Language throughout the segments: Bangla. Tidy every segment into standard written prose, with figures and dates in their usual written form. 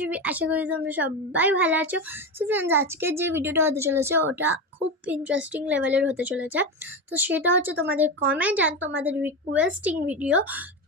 শুভি, আশা করি তোমরা সবাই ভালো আছো। সো ফ্রেন্ডস, আজকের যে ভিডিওটা হতে চলেছে ওটা খুব ইন্টারেস্টিং লেভেলের হতে চলেছে। তো সেটা হচ্ছে তোমাদের কমেন্ট অ্যান্ড তোমাদের রিকোয়েস্টিং ভিডিও।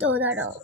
তো দাঁড়াও,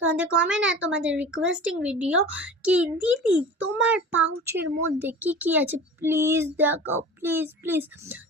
তোমাদের কমেন্ট আর তোমাদের রিকোয়েস্টিং ভিডিও কি দিদি তোমার পাউচের মধ্যে কি কি আছে প্লিজ দেখাও, প্লিজ প্লিজ।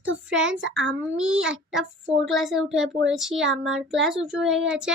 তো ফ্রেন্ডস, আমি একটা 4 ক্লাসে উঠে পড়েছি, আমার ক্লাস উঁচু হয়ে গেছে।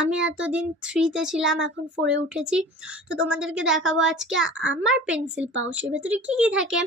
আমি এতদিন 3তে ছিলাম, এখন 4এ উঠেছি। তো তোমাদেরকে দেখাবো আজকে আমার পেন্সিল পাউচের ভেতরে কি কি থাকে।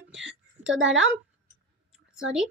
তো দাঁড়াও, সরি,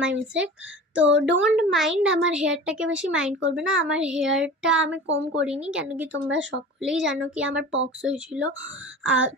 মাই মিস্টেক। তো ডোন্ট মাইন্ড, আমার হেয়ারটাকে বেশি মাইন্ড করবে না। আমার হেয়ারটা আমি কম করিনি, কেন কি তোমরা সকলেই জানো কি আমার পক্স হয়েছিল,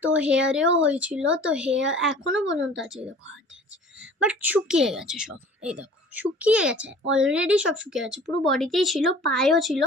তো হেয়ারেও হয়েছিল। তো হেয়ার এখনও পর্যন্ত আছে, দেখো হাতে আছে, বাট শুকিয়ে গেছে সব। এই দেখো শুকিয়ে গেছে, অলরেডি সব শুকিয়ে গেছে, পুরো বডিতেই ছিল, পায়েও ছিল,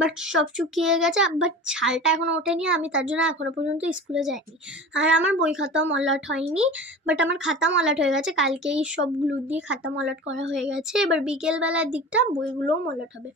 বাট সব শুকিয়ে গেছে। বাট ছালটা এখনও ওঠেনি, আমি তার জন্য এখনও পর্যন্ত স্কুলে যাইনি। আর আমার বই খাতাও মলাট হয়নি, বাট আমার খাতা মলাট হয়ে গেছে। কালকেই সব গ্লু দিয়ে খাতা মলাট করা হয়ে গেছে, এবার বিকেলবেলার দিকটা বইগুলোও মলাট হবে।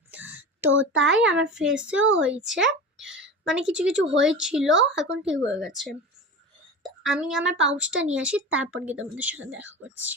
তো তাই আমার ফেসেও হয়েছে, মানে কিছু কিছু হয়েছিল, এখন ঠিক হয়ে গেছে। তো আমি আমার পাউচটা নিয়ে আসি, তারপর গিয়ে তোমাদের সাথে দেখা করছি।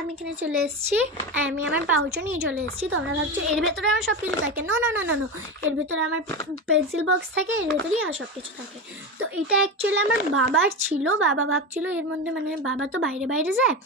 আমি এখানে চলে এসেছি, আর আমি আমার পাউচও নিয়ে চলে এসেছি। তোমরা ভাবছো এর ভেতরে আমার সব কিছু থাকে, no no no no no, এর ভেতরে আমার পেন্সিল বক্স থাকে, এর ভেতরেই আমার সব কিছু থাকে। তো এটা অ্যাকচুয়ালি আমার বাবার ছিল, বাবা ভাবছিল এর মধ্যে, মানে বাবা তো বাইরে বাইরে যায়,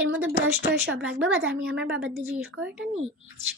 এর মধ্যে ব্রাশ ট্রাশ সব রাখবে, বাট আমি আমার বাবাদের জিজ্ঞেস করে এটা নিয়ে নিয়েছি।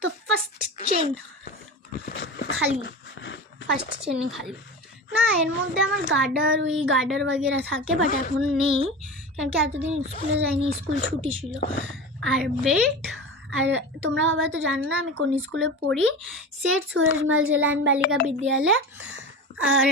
তো ফার্স্ট চেন খালি, ফার্স্ট চেনই খালি না, এর মধ্যে আমার গার্ডার বাগেরা থাকে, বাট এখন নেই, কারণ কি এতদিন স্কুলে যাইনি, স্কুল ছুটি ছিল। আর বেল্ট, আর তোমরা হয়তো জানো না আমি কোন স্কুলে পড়ি, সেট সুরজমাল জেলা বালিকা বিদ্যালয়,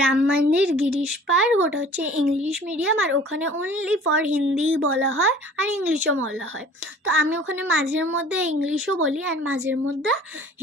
রাম মন্দির, গিরিশ পার্ক, ওটা হচ্ছে ইংলিশ মিডিয়াম, আর ওখানে অনলি ফর হিন্দি বলা হয় আর ইংলিশও বলা হয়। তো আমি ওখানে মাঝের মধ্যে ইংলিশও বলি আর মাঝের মধ্যে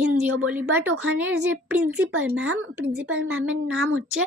হিন্দিও বলি। বাট ওখানের যে প্রিন্সিপাল ম্যামের নাম হচ্ছে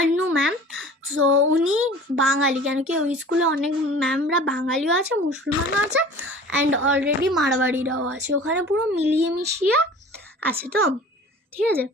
আন্নু ম্যাম। সো উনি বাঙালি, কেন কি ওই স্কুলে অনেক ম্যামরা বাঙালিও আছে, মুসলমানও আছে, অ্যান্ড অলরেডি মারওয়াড়িরাও আছে, ওখানে পুরো মিলিয়ে মিশিয়ে আছে। তো ঠিক আছে,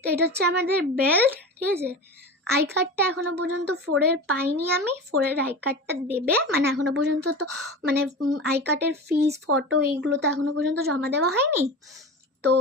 তো এটা হচ্ছে আমাদের বেল্ট, ঠিক আছে। আই কার্ডটা এখনও পর্যন্ত 4-এর পাইনি আমি, 4-এর আই কার্ডটা দেবে, মানে এখনও পর্যন্ত তো মানে আই কার্ডের ফিস, ফটো এইগুলো তো এখনও পর্যন্ত জমা দেওয়া হয়নি, তো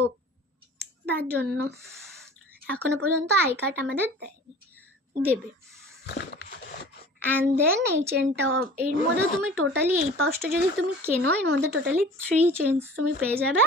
তার জন্য এখনও পর্যন্ত আই কার্ড আমাদের দেয়নি, দেবে। অ্যান্ড দেন এই চেনটা, এর মধ্যে তুমি টোটালি এই পাউচটা যদি তুমি কেনো, এর মধ্যে টোটালি 3 চেনস তুমি পেয়ে যাবে,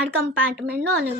আর কম্পার্টমেন্টও অনেক